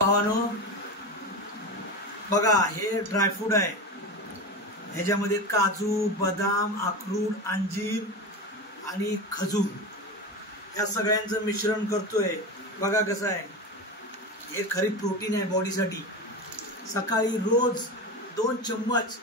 भावानो बघा, हे ड्रायफ्रूट आहे. ह्याच्यामध्ये काजू, बदाम, अक्रोड, अंजीर आणि खजूर या सगळ्यांचं मिश्रण करतोय. बघा कसं आहे. हे खरी प्रोटीन आहे बॉडीसाठी. सकाळी रोज 2 चम्मच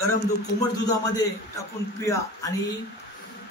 गरम दूध, कोमट दुधामध्ये टाकून पिया आणि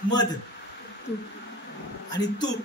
मध आणि तूप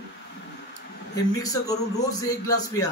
हे मिक्स करून रोज 1 ग्लास पिया.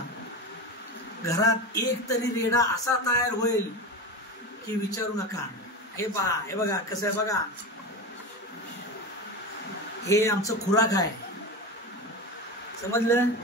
घरात एक तरी रेडा असा तयार होईल की विचारू नका. हे पहा, हे बघा कसं आहे. बघा, हे आमचं खुराक आहे. समजलं?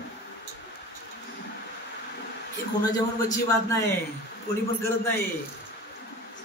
हे कोणाच्या पण बच्ची बात नाही, कोणी पण करत नाही.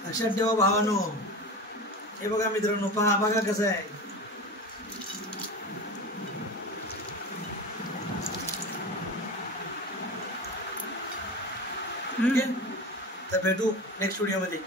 लक्षात ठेवा भावानो. हे बघा मित्रांनो, पहा बघा कसं आहे. तर भेटू नेक्स्ट व्हिडिओ मध्ये.